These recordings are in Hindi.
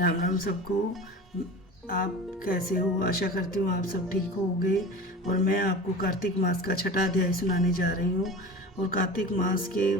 राम राम सबको। आप कैसे हो? आशा करती हूँ आप सब ठीक होंगे। और मैं आपको कार्तिक मास का छठा अध्याय सुनाने जा रही हूँ। और कार्तिक मास के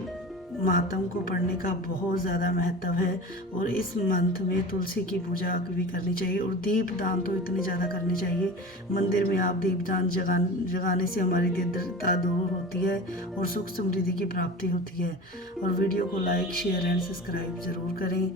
मातम को पढ़ने का बहुत ज़्यादा महत्व है। और इस मंथ में तुलसी की पूजा भी करनी चाहिए और दीप दान तो इतने ज़्यादा करने चाहिए। मंदिर में आप दीप दान जगाने से हमारी दरिद्रता दूर होती है और सुख समृद्धि की प्राप्ति होती है। और वीडियो को लाइक शेयर एंड सब्सक्राइब ज़रूर करें।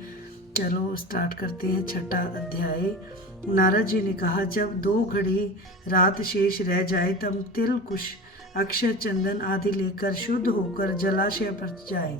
चलो स्टार्ट करते हैं छठा अध्याय। नारद जी ने कहा, जब 2 घड़ी रात शेष रह जाए तब तिल कुश अक्षय चंदन आदि लेकर शुद्ध होकर जलाशय पर जाए।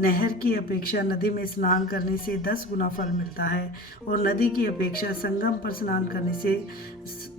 नहर की अपेक्षा नदी में स्नान करने से 10 गुना फल मिलता है और नदी की अपेक्षा संगम पर स्नान करने से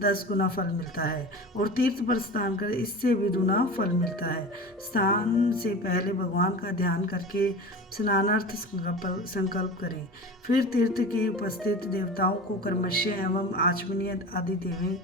10 गुना फल मिलता है और तीर्थ पर स्नान कर इससे भी दुना फल मिलता है। स्नान से पहले भगवान का ध्यान करके स्नानार्थ संकल्प करें। फिर तीर्थ के उपस्थित देवताओं को कर्मश्य एवं आचमनीय आदि देवें।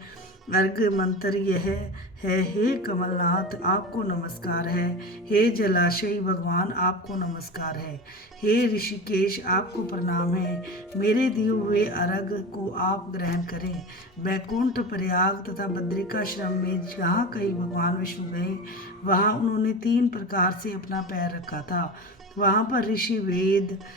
अर्घ्य मंत्र यह है, हे कमलनाथ आपको नमस्कार है, हे जलाशयी भगवान आपको नमस्कार है, हे ऋषिकेश आपको प्रणाम है। मेरे दिए हुए अर्घ्य को आप ग्रहण करें। बैकुंठ, प्रयाग तथा बद्रिकाश्रम में जहाँ कहीं भगवान विष्णु गए वहाँ उन्होंने 3 प्रकार से अपना पैर रखा था। वहाँ पर ऋषि वेद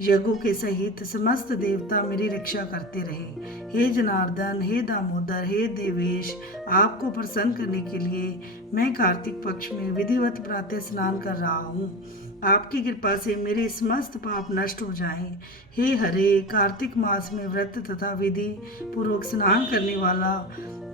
यज्ञों के सहित समस्त देवता मेरी रक्षा करते रहे। हे जनार्दन, हे दामोदर, हे देवेश, आपको प्रसन्न करने के लिए मैं कार्तिक पक्ष में विधिवत प्रातः स्नान कर रहा हूँ। आपकी कृपा से मेरे समस्त पाप नष्ट हो जाएं। हे हरे, कार्तिक मास में व्रत तथा विधि पूर्वक स्नान करने वाला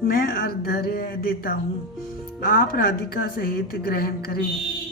मैं अर्घ्य देता हूँ। आप राधिका सहित ग्रहण करें।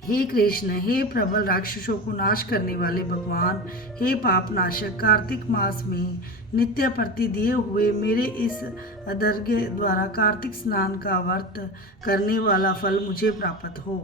हे कृष्ण, हे प्रबल राक्षसों को नाश करने वाले भगवान, हे पाप नाशक, कार्तिक मास में नित्य प्रति दिए हुए मेरे इस अर्घ्य द्वारा कार्तिक स्नान का व्रत करने वाला फल मुझे प्राप्त हो।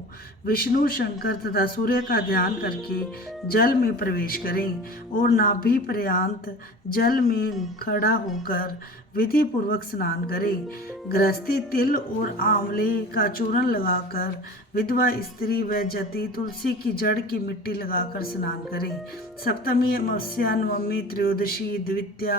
विष्णु, शंकर तथा सूर्य का ध्यान करके जल में प्रवेश करें और नाभि पर्यंत जल में खड़ा होकर विधि पूर्वक स्नान करें। गृहस्थी तिल और आंवले का चूर्ण लगाकर, विधवा स्त्री व जति तुलसी की जड़ की मिट्टी लगाकर स्नान करें। सप्तमी, अमावस्या, नवमी, त्रयोदशी, द्वितीया,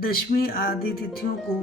दशमी आदि तिथियों को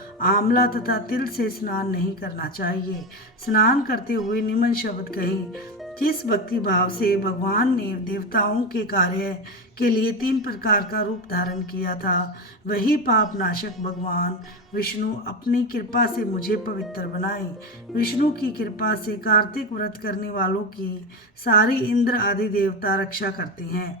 आंवला तथा तिल से स्नान नहीं करना चाहिए। स्नान करते हुए निम्न शब्द कहें। जिस भक्ति भाव से भगवान ने देवताओं के कार्य के लिए 3 प्रकार का रूप धारण किया था, वही पाप नाशक भगवान विष्णु अपनी कृपा से मुझे पवित्र बनाए। विष्णु की कृपा से कार्तिक व्रत करने वालों की सारी इंद्र आदि देवता रक्षा करते हैं,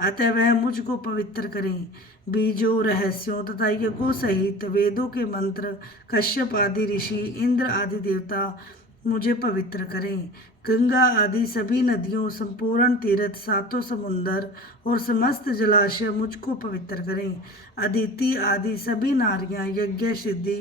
अतः वह मुझको पवित्र करें। बीजों, रहस्यों तथा यज्ञों सहित वेदों के मंत्र, कश्यप आदि ऋषि, इंद्र आदि देवता मुझे पवित्र करें। गंगा आदि सभी नदियों, संपूर्ण तीर्थ, 7 समुंदर और समस्त जलाशय मुझको पवित्र करें। अदिति आदि सभी नारियां, यज्ञ सिद्धि,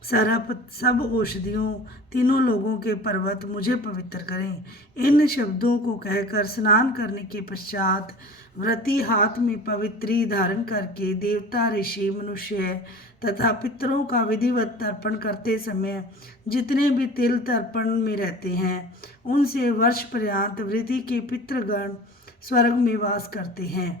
सरप, सब औषधियों, तीनों लोगों के पर्वत मुझे पवित्र करें। इन शब्दों को कहकर स्नान करने के पश्चात व्रती हाथ में पवित्री धारण करके देवता, ऋषि, मनुष्य तथा पितरों का विधिवत तर्पण करते समय जितने भी तिल तर्पण में रहते हैं उनसे वर्ष पर्यंत वृद्धि के पितृगण स्वर्ग में वास करते हैं।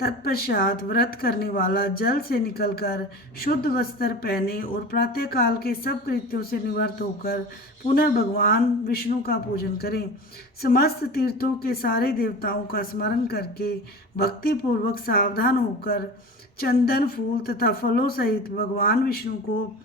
तत्पश्चात व्रत करने वाला जल से निकलकर शुद्ध वस्त्र पहने और प्रातःकाल के सब कृत्यों से निवृत्त होकर पुनः भगवान विष्णु का पूजन करें। समस्त तीर्थों के सारे देवताओं का स्मरण करके भक्ति पूर्वक सावधान होकर चंदन, फूल तथा फलों सहित भगवान विष्णु को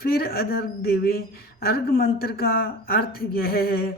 फिर अर्घ्य देवें। अर्घ मंत्र का अर्थ यह है,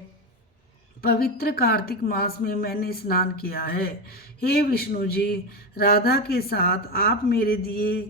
पवित्र कार्तिक मास में मैंने स्नान किया है। हे विष्णु जी, राधा के साथ आप मेरे दिए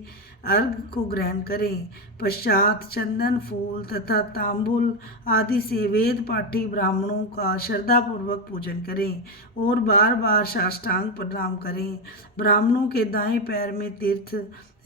अर्घ को ग्रहण करें। पश्चात चंदन, फूल तथा तांबुल आदि से वेद पाठी ब्राह्मणों का श्रद्धापूर्वक पूजन करें और बार बार साष्टांग प्रणाम करें। ब्राह्मणों के दाएं पैर में तीर्थ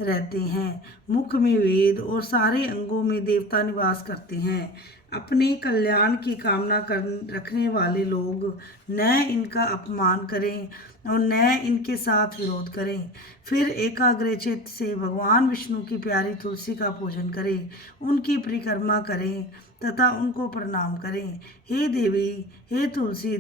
रहते हैं, मुख में वेद और सारे अंगों में देवता निवास करते हैं। अपने कल्याण की कामना कर रखने वाले लोग न इनका अपमान करें और न इनके साथ विरोध करें। फिर एकाग्रचित्त से भगवान विष्णु की प्यारी तुलसी का पूजन करें, उनकी परिक्रमा करें तथा उनको प्रणाम करें। हे देवी, हे तुलसी,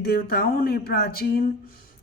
देवताओं ने प्राचीन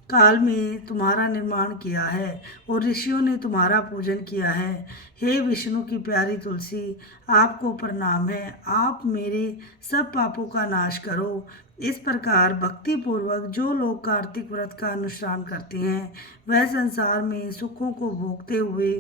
काल में तुम्हारा निर्माण किया है और ऋषियों ने तुम्हारा पूजन किया है। हे विष्णु की प्यारी तुलसी, आपको प्रणाम है। आप मेरे सब पापों का नाश करो। इस प्रकार भक्ति पूर्वक जो लोग कार्तिक व्रत का अनुष्ठान करते हैं वह संसार में सुखों को भोगते हुए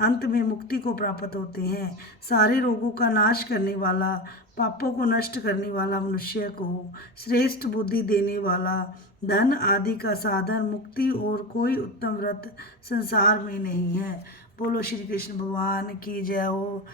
अंत में मुक्ति को प्राप्त होते हैं। सारे रोगों का नाश करने वाला, पापों को नष्ट करने वाला, मनुष्य को श्रेष्ठ बुद्धि देने वाला, धन आदि का साधन, मुक्ति और कोई उत्तम व्रत संसार में नहीं है। बोलो श्री कृष्ण भगवान की जय हो,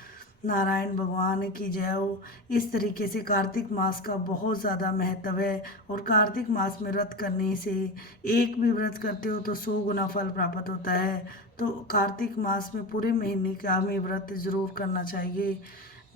नारायण भगवान की जय हो। इस तरीके से कार्तिक मास का बहुत ज़्यादा महत्व है और कार्तिक मास में व्रत करने से, एक भी व्रत करते हो तो 100 गुना फल प्राप्त होता है। तो कार्तिक मास में पूरे महीने का हमें व्रत जरूर करना चाहिए।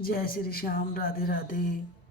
जय श्री श्याम, राधे राधे।